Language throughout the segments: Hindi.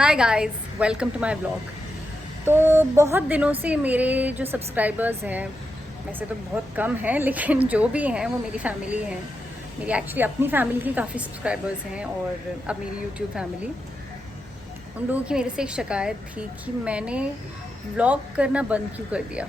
Hi guys, welcome to my blog. तो बहुत दिनों से मेरे जो सब्सक्राइबर्स हैं, वैसे तो बहुत कम हैं, लेकिन जो भी हैं वो मेरी फैमिली हैं। मेरी एक्चुअली अपनी फैमिली की काफ़ी सब्सक्राइबर्स हैं और अब मेरी यूट्यूब फैमिली। उन लोगों की मेरे से एक शिकायत थी कि मैंने व्लॉग करना बंद क्यों कर दिया।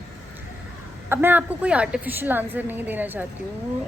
अब मैं आपको कोई आर्टिफिशियल आंसर नहीं देना चाहती हूँ।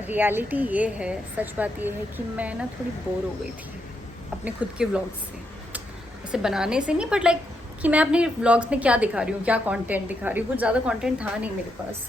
रियलिटी ये है, सच बात ये है कि मैं ना थोड़ी बोर हो गई थी अपने खुद के व्लॉग्स से। ऐसे बनाने से नहीं, बट लाइक कि मैं अपने व्लॉग्स में क्या दिखा रही हूँ, क्या कंटेंट दिखा रही हूँ। कुछ ज़्यादा कंटेंट था नहीं मेरे पास,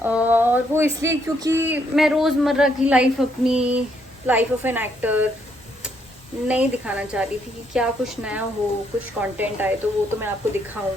और वो इसलिए क्योंकि मैं रोज़मर्रा की लाइफ, अपनी लाइफ ऑफ एन एक्टर नहीं दिखाना चाह रही थी कि क्या कुछ नया हो, कुछ कंटेंट आए तो वो तो मैं आपको दिखाऊं।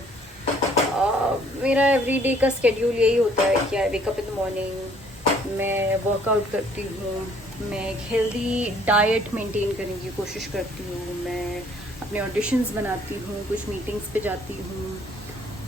मेरा एवरीडे का स्केड्यूल यही होता है कि I wake up in the morning, मैं वर्कआउट करती हूँ, मैं एक हेल्दी डाइट मेंटेन करने की कोशिश करती हूँ, मैं अपने ऑडिशंस बनाती हूँ, कुछ मीटिंग्स पे जाती हूँ।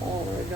और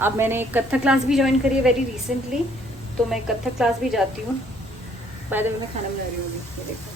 अब मैंने कथक क्लास भी ज्वाइन करी है वेरी रिसेंटली, तो मैं कथक क्लास भी जाती हूँ। बाय द वे मैं खाना बना रही हूँ, ये देखो।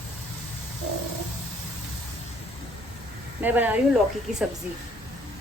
मैं बना रही हूँ लौकी की सब्ज़ी।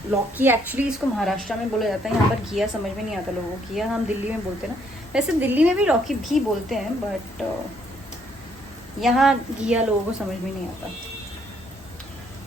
लौकी एक्चुअली इसको महाराष्ट्र में बोला जाता है, यहाँ पर घिया समझ में नहीं आता लोगों को। घिया हम दिल्ली में बोलते हैं ना, वैसे दिल्ली में भी लौकी भी बोलते हैं, बट यहाँ घिया लोगों को समझ में नहीं आता।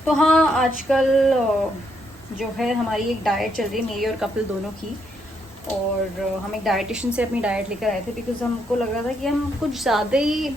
तो हाँ, आजकल जो है हमारी एक डाइट चल रही है, मेरी और कपिल दोनों की। और हम एक डाइटिशियन से अपनी डाइट लेकर आए थे, बिकॉज हमको लग रहा था कि हम कुछ ज़्यादा ही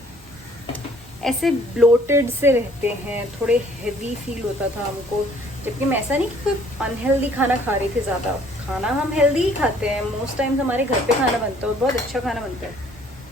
ऐसे ब्लोटेड से रहते हैं, थोड़े हेवी फील होता था हमको। जबकि मैं ऐसा नहीं कि कोई अनहेल्दी खाना खा रही थी, ज़्यादा खाना हम हेल्दी ही खाते हैं। मोस्ट टाइम्स हमारे घर पे खाना बनता है और बहुत अच्छा खाना बनता है,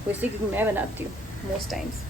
वो इसलिए क्योंकि मैं बनाती हूँ मोस्ट टाइम्स।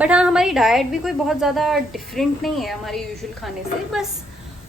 बट हाँ, हमारी डाइट भी कोई बहुत ज़्यादा डिफरेंट नहीं है हमारे यूजुअल खाने से। बस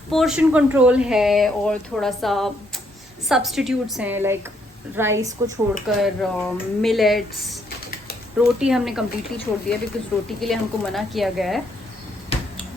पोर्शन कंट्रोल है और थोड़ा सा सब्स्टिट्यूट्स हैं, लाइक राइस को छोड़कर मिलेट्स। रोटी हमने कम्प्लीटली छोड़ दिया, बिकॉज रोटी के लिए हमको मना किया गया है,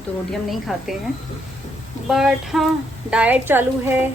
तो रोटी हम नहीं खाते हैं। बट हाँ, डाइट चालू है,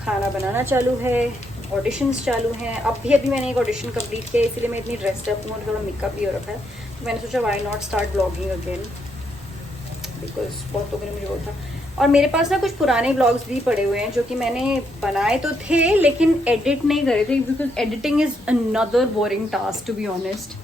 खाना बनाना चालू है, ऑडिशंस चालू हैं। अभी मैंने एक ऑडिशन कंप्लीट किया, इसीलिए मैं इतनी ड्रेस्ड अप हूँ और थोड़ा मेकअप भी हो रखा है। तो मैंने सोचा why not start blogging again, because बहुत तो मुझे वो था। और मेरे पास ना कुछ पुराने ब्लॉग्स भी पड़े हुए हैं जो कि मैंने बनाए तो थे लेकिन एडिट नहीं करे थे, because editing is another boring task to be honest.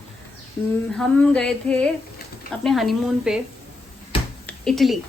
हम गए थे अपने हनीमून पे इटली,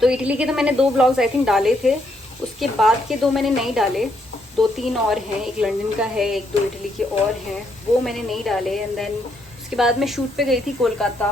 तो इटली के तो मैंने 2 ब्लॉग्स आई थिंक डाले थे। उसके बाद के 2 मैंने नहीं डाले, 2-3 और हैं, एक लंदन का है, 1-2 इटली के और हैं, वो मैंने नहीं डाले। एंड देन उसके बाद मैं शूट पे गई थी कोलकाता,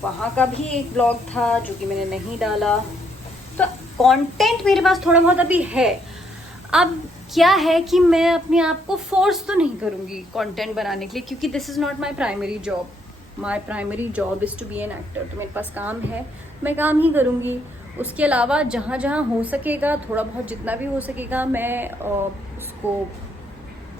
वहाँ का भी एक ब्लॉग था जो कि मैंने नहीं डाला। तो कंटेंट मेरे पास थोड़ा बहुत अभी है। अब क्या है कि मैं अपने आप को फोर्स तो नहीं करूँगी कंटेंट बनाने के लिए, क्योंकि this is not my primary job. My primary job is to be an actor. तो मेरे पास काम है, मैं काम ही करूँगी। उसके अलावा जहाँ जहाँ हो सकेगा, थोड़ा बहुत जितना भी हो सकेगा, मैं उसको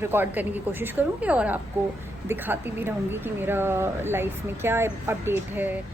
रिकॉर्ड करने की कोशिश करूँगी और आपको दिखाती भी रहूँगी कि मेरा लाइफ में क्या अपडेट है।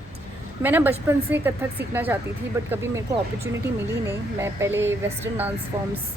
मैं ना बचपन से कथक सीखना चाहती थी, बट कभी मेरे को अपॉर्चुनिटी मिली नहीं। मैं पहले वेस्टर्न डांस फॉर्म्स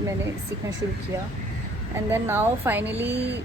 मैंने सीखना शुरू किया, and then now finally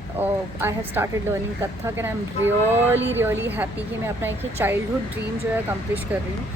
I have started learning Kathak, and I am really happy कि मैं अपना एक चाइल्डहुड ड्रीम जो है अकम्प्लिश कर रही हूँ।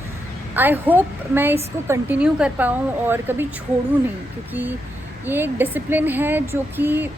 आई होप मैं इसको कंटिन्यू कर पाऊँ और कभी छोड़ूँ नहीं, क्योंकि ये एक डिसिप्लिन है जो कि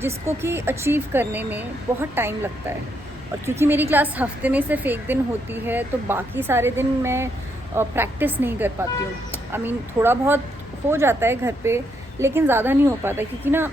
जिसको कि अचीव करने में बहुत टाइम लगता है। और क्योंकि मेरी क्लास हफ्ते में सिर्फ 1 दिन होती है, तो बाकी सारे दिन मैं प्रैक्टिस नहीं कर पाती हूँ। आई मीन थोड़ा बहुत हो जाता है घर पे, लेकिन ज़्यादा नहीं हो पाता, क्योंकि ना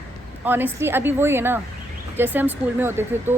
ऑनेस्टली अभी वही है ना, जैसे हम स्कूल में होते थे तो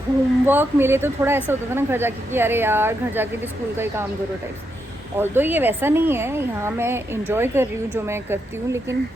होमवर्क मिले तो थोड़ा ऐसा होता था ना घर जाके कि अरे यार घर जाके भी स्कूल का ही काम करो टाइप। और तो ये वैसा नहीं है, यहाँ मैं इंजॉय कर रही हूँ जो मैं करती हूँ, लेकिन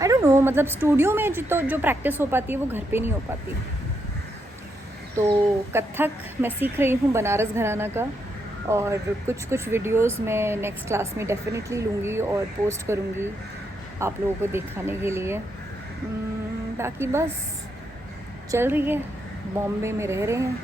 आई डोंट नो, मतलब स्टूडियो में जो प्रैक्टिस हो पाती है वो घर पे नहीं हो पाती। तो कथक मैं सीख रही हूँ बनारस घराना का, और कुछ वीडियोस मैं नेक्स्ट क्लास में डेफिनेटली लूँगी और पोस्ट करूँगी आप लोगों को दिखाने के लिए। बाकी बस चल रही है, बॉम्बे में रह रहे हैं,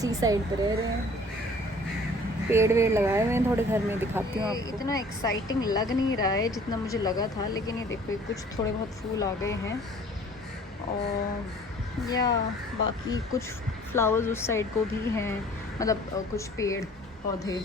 सी साइड पर रह रहे हैं, पेड़ वेड़ लगाए हुए हैं थोड़े घर में, दिखाती हूँ आपको। इतना एक्साइटिंग लग नहीं रहा है जितना मुझे लगा था, लेकिन ये देखो कुछ थोड़े बहुत फूल आ गए हैं, और या बाकी कुछ फ्लावर्स उस साइड को भी हैं, मतलब कुछ पेड़ पौधे,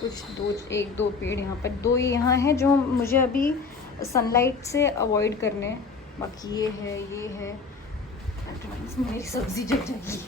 कुछ एक दो पेड़ यहाँ पर, 2 यहाँ हैं जो मुझे अभी सनलाइट से अवॉइड करने हैं। बाकी ये है मेरी सब्जी जल जाएगी।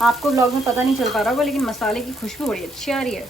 आपको व्लॉग में पता नहीं चल पा रहा होगा, लेकिन मसाले की खुशबू बड़ी अच्छी आ रही है।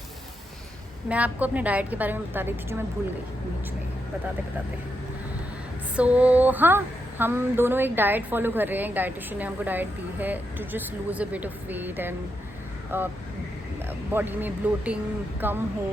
मैं आपको अपने डाइट के बारे में बता रही थी जो मैं भूल गई बीच में बताते। हाँ, हम दोनों एक डाइट फॉलो कर रहे हैं। एक डाइटिशियन ने हमको डाइट दी है to just lose a bit of weight and body में ब्लोटिंग कम हो,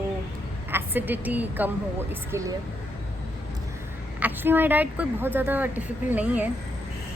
एसिडिटी कम हो, इसके लिए। एक्चुअली हमारी डाइट कोई बहुत ज़्यादा डिफ़िकल्ट नहीं है।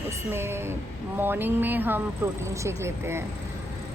उसमें मॉर्निंग में हम प्रोटीन शेक लेते हैं,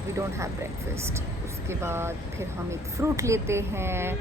वी डोंट हैव ब्रेकफास्ट। उसके बाद फिर हम एक फ्रूट लेते हैं,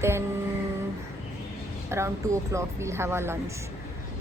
then around 2 o'clock we'll have our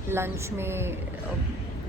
lunch में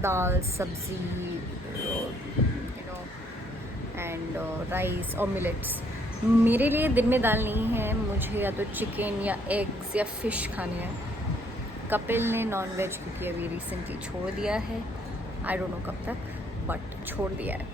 दाल, सब्जी, एंड राइस और मिलेट्स। मेरे लिए दिन में दाल नहीं है, मुझे या तो चिकन या एग्स या फ़िश खाने हैं। कपिल ने नॉन वेज क्योंकि अभी रिसेंटली छोड़ दिया है, आई डोंट नो कब तक, बट छोड़ दिया है।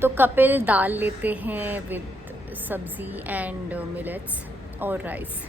तो कपिल दाल लेते हैं विद सब्ज़ी एंड मिलेट्स और राइस।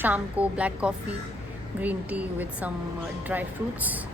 शाम को black coffee, green tea with some dry fruits.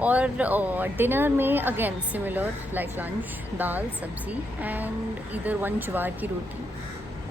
और डिनर में अगेन सिमिलर लाइक लंच, दाल, सब्ज़ी एंड इधर 1 ज्वार की रोटी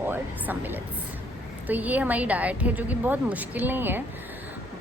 और सम मिलेट्स। तो ये हमारी डाइट है जो कि बहुत मुश्किल नहीं है,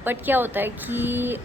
बट क्या होता है कि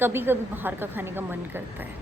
कभी कभी बाहर का खाने का मन करता है।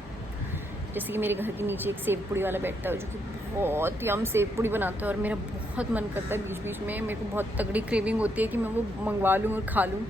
जैसे कि मेरे घर के नीचे एक सेव पूड़ी वाला बैठता है जो कि बहुत यम सेव पूड़ी बनाता है, और मेरा बहुत मन करता है बीच बीच में, मेरे को बहुत तगड़ी क्रेविंग होती है कि मैं वो मंगवा लूँ और खा लूँ।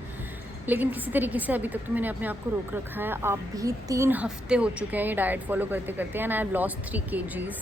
लेकिन किसी तरीके से अभी तक तो मैंने अपने आप को रोक रखा है। आप भी 3 हफ्ते हो चुके हैं ये डाइट फॉलो करते करते, and I have lost 3 kgs।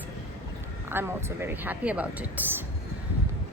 I am also very happy about it.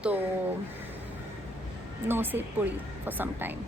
तो no sev puri for some time,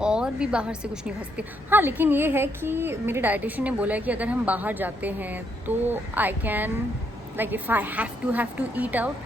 और भी बाहर से कुछ नहीं खा सकते। हाँ, लेकिन ये है कि मेरे डाइटिशियन ने बोला है कि अगर हम बाहर जाते हैं तो I can, like if I have to eat out,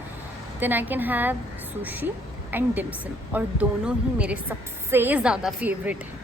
then I can have sushi and dim sum, और दोनों ही मेरे सबसे ज़्यादा फेवरेट हैं।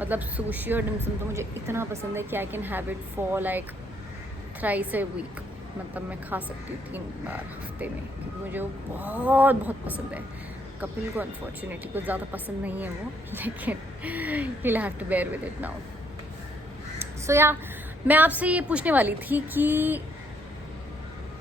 मतलब सुशी और डिमसम तो मुझे इतना पसंद है कि I can have it for like thrice a week. मतलब मैं खा सकती हूँ 3 बार हफ्ते में, क्योंकि मुझे वो बहुत बहुत पसंद है। कपिल को अनफॉर्चुनेटली कुछ ज़्यादा पसंद नहीं है वो, लेकिन he'll have to bear with it now. So yeah, मैं आपसे ये पूछने वाली थी कि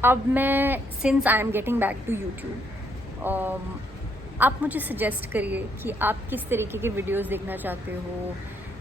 अब मैं since I am getting back to YouTube, आप मुझे सजेस्ट करिए कि आप किस तरीके के वीडियोस देखना चाहते हो।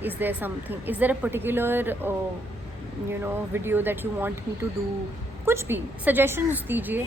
Is there a particular video that you want me to do? कुछ भी सजेशंस दीजिए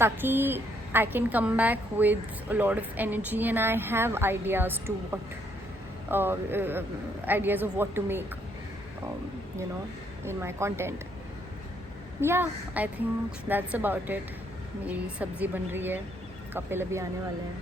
ताकि I can come back with a lot of energy and I have ideas to ideas of what to make, in my content. Yeah, I think that's about it. मेरी सब्ज़ी बन रही है, कपिल अभी आने वाले हैं,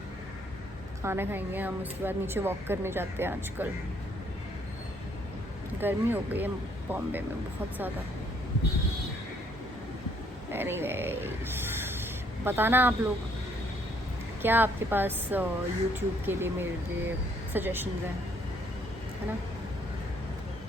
खाना खाएंगे हम, उसके बाद नीचे वॉक करने जाते हैं। आजकल गर्मी हो गई है बॉम्बे में बहुत ज़्यादा। एनीवे, बताना आप लोग क्या आपके पास यूट्यूब के लिए मेरे लिए सजेशंस हैं, है ना।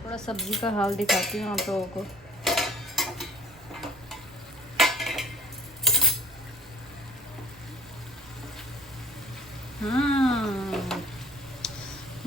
थोड़ा सब्जी का हाल दिखाती हूँ आप लोगों को।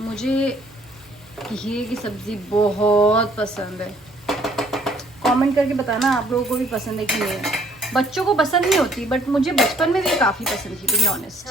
मुझे घिए की सब्ज़ी बहुत पसंद है। कमेंट करके बताना आप लोगों को भी पसंद है कि नहीं। बच्चों को पसंद नहीं होती, बट मुझे बचपन में भी काफ़ी पसंद थी, टू बी ऑनेस्ट।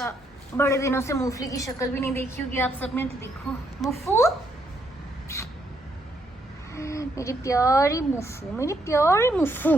बड़े दिनों से मूंगफली की शक्ल भी नहीं देखी होगी आप सबने, तो देखो मुफ्फू, मेरी प्यारी मुफ्फू, मेरी प्यारी मुफ्फू।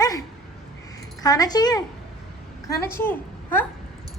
है, खाना चाहिए, खाना चाहिए, हाँ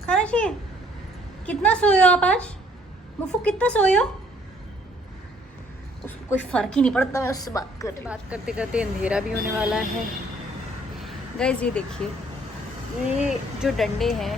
खाना चाहिए। कितना सोए हो आप आज मुफ्फू, कितना सोए हो? उसको कोई फ़र्क ही नहीं पड़ता। मैं उससे बात करते करते अंधेरा भी होने वाला है। गाइस ये देखिए, ये जो डंडे हैं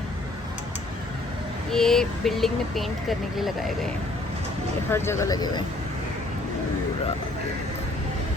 ये बिल्डिंग में पेंट करने के लिए लगाए गए हैं। ये हर जगह लगे हुए हैं।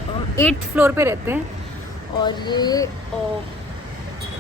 हम 8th फ्लोर पे रहते हैं और ये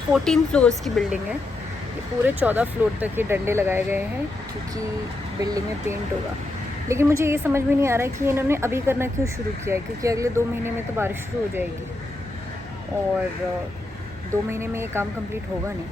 14 फ्लोर्स की बिल्डिंग है। ये पूरे 14 फ्लोर तक के डंडे लगाए गए हैं क्योंकि बिल्डिंग में पेंट होगा। लेकिन मुझे ये समझ में नहीं आ रहा है कि इन्होंने अभी करना क्यों शुरू किया है, क्योंकि अगले 2 महीने में तो बारिश शुरू हो जाएगी और 2 महीने में ये काम कंप्लीट होगा नहीं।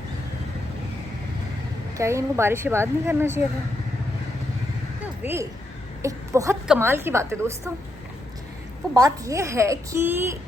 क्या ये इनको बारिश के बाद नहीं करना चाहिए था? वे एक बहुत कमाल की बात है दोस्तों। वो बात ये है कि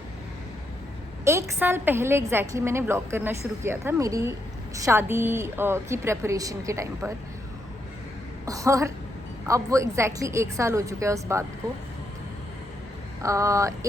1 साल पहले एग्जैक्टली मैंने व्लॉग करना शुरू किया था मेरी शादी की प्रेपरेशन के टाइम पर, और अब वो एग्जैक्टली 1 साल हो चुका है उस बात को।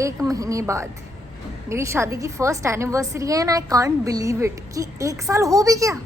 1 महीने बाद मेरी शादी की फर्स्ट एनिवर्सरी है and I can't believe it कि 1 साल हो भी गया।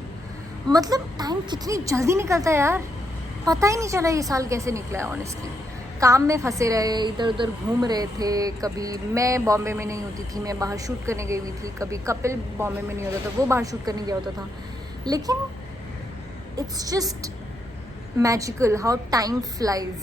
मतलब टाइम कितनी जल्दी निकलता है यार, पता ही नहीं चला ये साल कैसे निकला है। ऑनेस्टली काम में फंसे रहे, इधर उधर घूम रहे थे। कभी मैं बॉम्बे में नहीं होती थी, मैं बाहर शूट करने गई हुई थी। कभी कपिल बॉम्बे में नहीं होता था, वो बाहर शूट करने गया होता था। लेकिन it's just magical how time flies.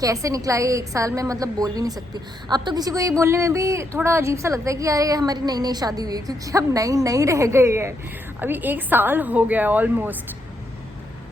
कैसे निकला ये 1 साल में, मतलब बोल भी नहीं सकती। अब तो किसी को ये बोलने में भी थोड़ा अजीब सा लगता है कि यार ये हमारी नई नई शादी हुई है, क्योंकि अब नई रह गई है। अभी 1 साल हो गया ऑलमोस्ट।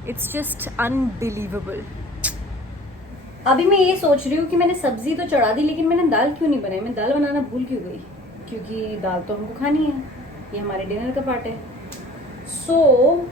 It's just unbelievable. अभी मैं ये सोच रही हूँ कि मैंने सब्जी तो चढ़ा दी, लेकिन मैंने दाल क्यों नहीं बनाई। मैं दाल बनाना भूल क्यों गई? क्योंकि दाल तो हमको खानी है, ये हमारे डिनर का पार्ट है। सो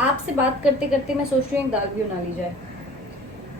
आपसे बात करते करते मैं सोच रही हूँ एक दाल भी बना ली जाए।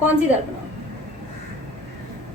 कौन सी दाल बनाऊँ?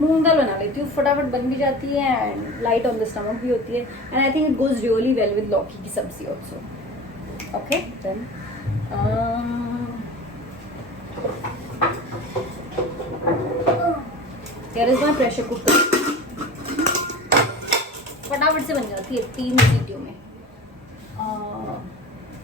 मूंग दाल बना लेती हूँ, फटाफट बन भी जाती है and light on the stomach भी होती है and I think it goes really well with लौकी की सब्जी also. Okay then here is my pressure cooker. फटाफट से बन जाती है 3 सीटियों में।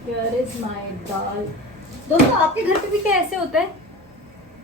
Here is my dal. दोस्तों आपके घर पे भी क्या ऐसे होता है?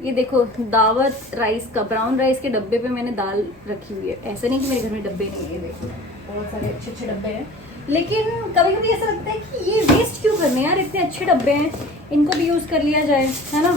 ये देखो दावत राइस का, ब्राउन राइस के डब्बे पे मैंने दाल रखी हुई है। ऐसा नहीं कि मेरे घर में डब्बे नहीं है, देखो बहुत सारे अच्छे अच्छे डब्बे हैं। लेकिन कभी कभी ऐसा लगता है कि ये वेस्ट क्यों करने यार, इतने अच्छे डब्बे हैं, इनको भी यूज कर लिया जाए, है ना।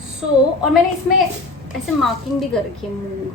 सो और मैंने इसमें ऐसे मार्किंग भी कर रखी है मूंग,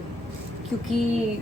क्योंकि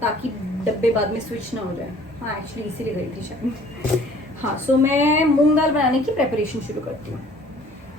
ताकि डब्बे बाद में स्विच ना हो जाए। हाँ एक्चुअली इसीलिए गई थी शायद। हाँ सो मैं मूंग दाल बनाने की प्रेपरेशन शुरू करती हूँ।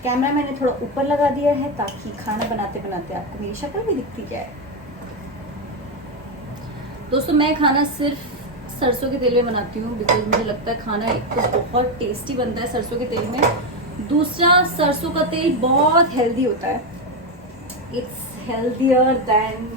कैमरा मैंने थोड़ा ऊपर लगा दिया है ताकि खाना बनाते बनाते आपको मेरी शक्ल भी दिखती जाए। दोस्तों मैं खाना सिर्फ सरसों के तेल में बनाती हूँ, बिकॉज मुझे लगता है खाना एक तो बहुत टेस्टी बनता है सरसों के तेल में, दूसरा सरसों का तेल बहुत हेल्दी होता है। It's healthier then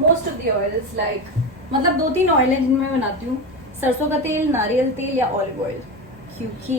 most of the oils, like मतलब 2-3 ऑयल है जिनमें मैं बनाती हूँ, सरसों का तेल, नारियल तेल या ऑलिव ऑयल। क्योंकि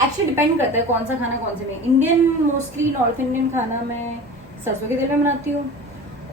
एक्चुअली डिपेंड करता है कौन सा खाना कौन से में। इंडियन मोस्टली नॉर्थ इंडियन खाना मैं सरसों के तेल में बनाती हूँ,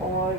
और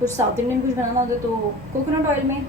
कुछ साउथ इंडियन कुछ बनाना होता है तो कोकोनट ऑयल में,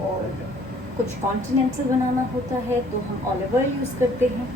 और कुछ कॉन्टिनेंटल बनाना होता है तो हम ऑलिव ऑयल यूज़ करते हैं।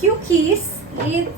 क्योंकि ये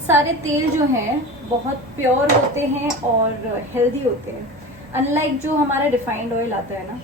सारे तेल जो हैं बहुत प्योर होते हैं और हेल्दी होते हैं, अनलाइक जो हमारा रिफाइंड ऑयल आता है ना,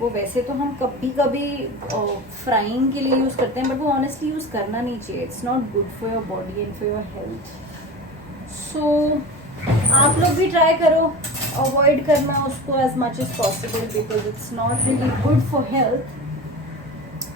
वो वैसे तो हम कभी कभी फ्राइंग के लिए यूज़ करते हैं, बट वो ऑनेस्टली यूज़ करना नहीं चाहिए। It's not good for your body and for your health. So आप लोग भी ट्राई करो अवॉइड करना उसको as much as possible, because it's not really good for health.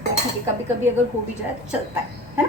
ठीक है, कभी कभी अगर हो भी जाए तो चलता है ना।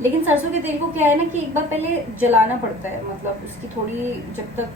लेकिन सरसों के तेल को क्या है ना कि एक बार पहले जलाना पड़ता है, मतलब उसकी थोड़ी जब तक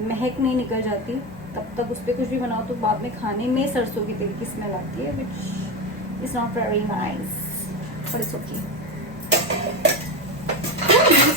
महक नहीं निकल जाती तब तक उस पर कुछ भी बनाओ तो बाद में खाने में सरसों के तेल की स्मेल आती है, which is not very nice, but it's okay.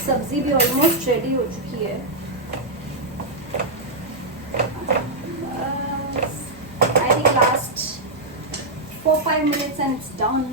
सब्जी भी ऑलमोस्ट रेडी हो चुकी है। I think last 4-5 minutes and it's done.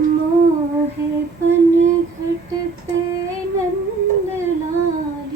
मोहे पनघट पे नंदलाल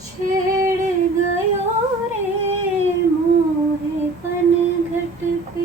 छेड़ गयो रे, मोहे पनघट पे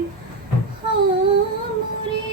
हाँ मोरे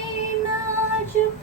नाजुक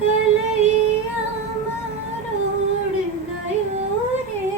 कलैया मरोड़ गयो रे,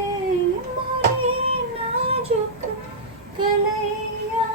मोरे नाजुक कलैया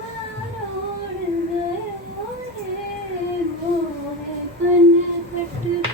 मरोड़ गयो रे, मोहे पनघट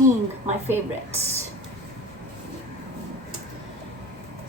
king, my favorites.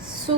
So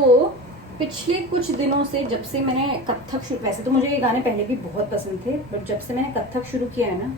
पिछले कुछ दिनों से जब से मैंने कथक शुरू, वैसे तो मुझे ये गाने पहले भी बहुत पसंद थे, बट जब से मैंने कथक शुरू किया है ना,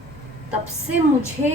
तब से मुझे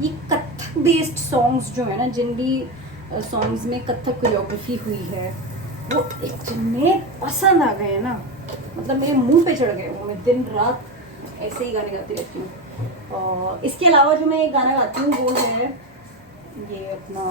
ये कथक बेस्ड सॉन्ग्स जो है ना, जिन भी सॉन्ग्स में कथक कोरियोग्राफी हुई है, वो इतने पसंद आ गए ना, मतलब मेरे मुंह पे चढ़ गए वो। मैं दिन रात ऐसे ही गाने गाती रहती हूँ। और इसके अलावा जो मैं एक गाना गाती हूँ वो है ये अपना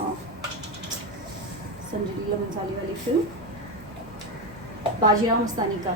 संजय लीला भंसाली वाली फिल्म बाजीराव मस्तानी का,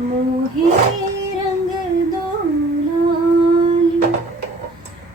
मोहे रंग दो लाल।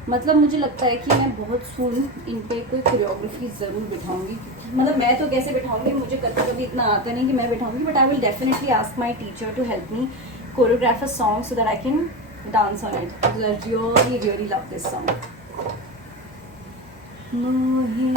मतलब मुझे लगता है कि मैं बहुत सुन इन पे कोई कोरियोग्राफी जरूर बिठाऊंगी। मतलब मैं तो कैसे बिठाऊंगी, मुझे कभी इतना आता नहीं कि मैं बिठाऊंगी, but I will definitely ask my teacher to help me choreograph a song so that I can dance on it, because I really love this song. मोहे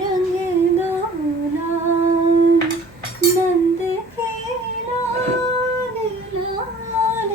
रंग दो लाल, नंद के लाल लाल,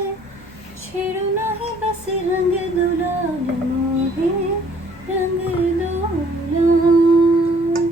छेड़ो नहीं बस रंग दो लाल, मोहे रंग दो लाल।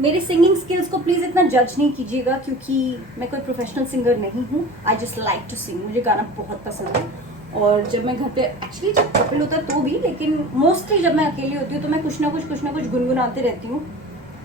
मेरे सिंगिंग स्किल्स को प्लीज इतना जज नहीं कीजिएगा, क्योंकि मैं कोई प्रोफेशनल सिंगर नहीं हूँ। I just like to sing, मुझे गाना बहुत पसंद है। और जब मैं घर पे, एक्चुअली जब कपल होता है तो भी, लेकिन मोस्टली जब मैं अकेली होती हूँ तो मैं कुछ ना कुछ गुनगुनाते रहती हूँ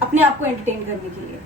अपने आप को एंटरटेन करने के लिए।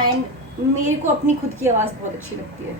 एंड मेरे को अपनी खुद की आवाज़ बहुत अच्छी लगती है।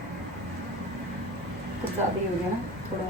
कुछ ज़्यादा ही हो गया ना, थोड़ा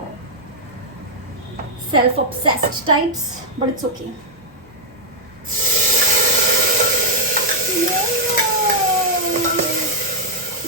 self obsessed types, but it's okay.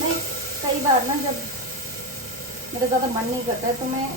मैं कई बार ना, जब मेरा ज़्यादा मन नहीं करता है तो मैं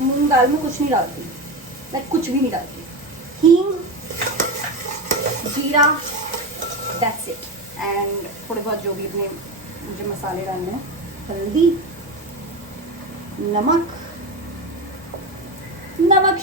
मूंग दाल में कुछ नहीं डालती, मैं कुछ भी नहीं डालती। हींग, जीरा, दैट्स इट। एंड थोड़े बहुत जो भी अपने मुझे मसाले डालने हैं, हल्दी, नमक, नमक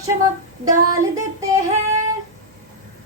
शमक डाल देते हैं।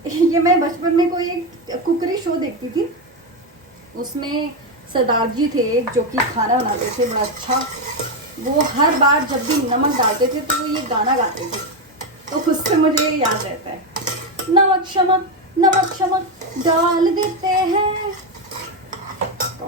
ये मैं बचपन में कोई एक कुकरी शो देखती थी, उसमें सरदार जी थे एक, जो कि खाना बनाते थे बड़ा अच्छा। वो हर बार जब भी नमक डालते थे तो वो ये गाना गाते थे, तो उससे मुझे ये याद रहता है, नमक शमक डाल देते हैं। तो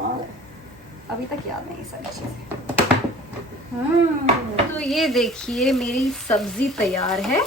अभी तक याद नहीं सारी चीजें। तो ये देखिए मेरी सब्जी तैयार है।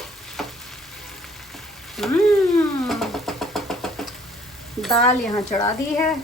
दाल यहाँ चढ़ा दी है,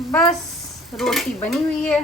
बस रोटी बनी हुई है,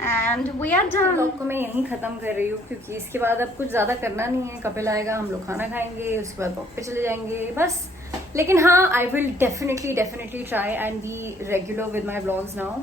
and we are done. Vlog को मैं यहीं ख़त्म कर रही हूँ, क्योंकि इसके बाद अब कुछ ज़्यादा करना नहीं है। कपिल आएगा, हम लोग खाना खाएंगे, उसके बाद वॉक पे चले जाएंगे बस। लेकिन हाँ, आई will definitely try and be regular with my vlogs now.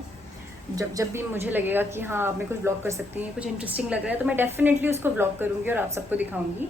जब भी मुझे लगेगा कि हाँ आप मैं कुछ ब्लॉग कर सकती हैं, कुछ इंटरेस्टिंग लग रहा है, तो मैं डेफिनेटली उसको ब्लॉग करूँगी और आप सबको दिखाऊंगी।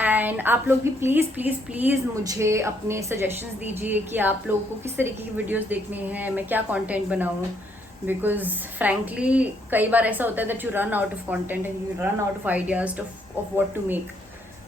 एंड आप लोग भी प्लीज़ मुझे अपने सजेशंस दीजिए कि आप लोगों को किस तरीके की वीडियोस देखनी है, मैं क्या कंटेंट बनाऊँ। बिकॉज फ्रैंकली कई बार ऐसा होता है that you run out of content and you run out of ideas of what to make.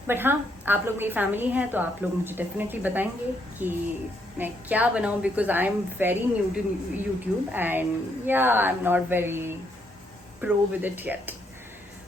But हाँ, आप लोग मेरी फैमिली हैं, तो आप लोग मुझे डेफिनेटली बताएंगे कि मैं क्या बनाऊँ, because I am very new to YouTube and yeah I am not very pro with it yet.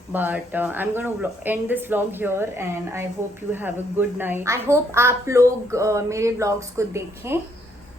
But I'm going to end this vlog here and I hope you have a good night. I hope आप लोग मेरे vlogs को देखें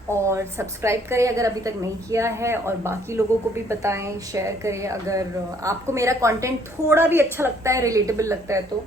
और सब्सक्राइब करें अगर अभी तक नहीं किया है, और बाकी लोगों को भी बताएं, शेयर करें। अगर आपको मेरा कंटेंट थोड़ा भी अच्छा लगता है, रिलेटेबल लगता है, तो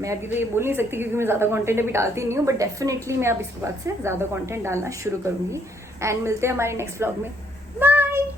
मैं अभी तो ये बोल नहीं सकती क्योंकि मैं ज़्यादा कंटेंट अभी डालती नहीं हूँ, बट डेफिनेटली मैं अब इसके बाद से ज़्यादा कंटेंट डालना शुरू करूँगी। एंड मिलते हैं हमारे नेक्स्ट व्लॉग में। बाय।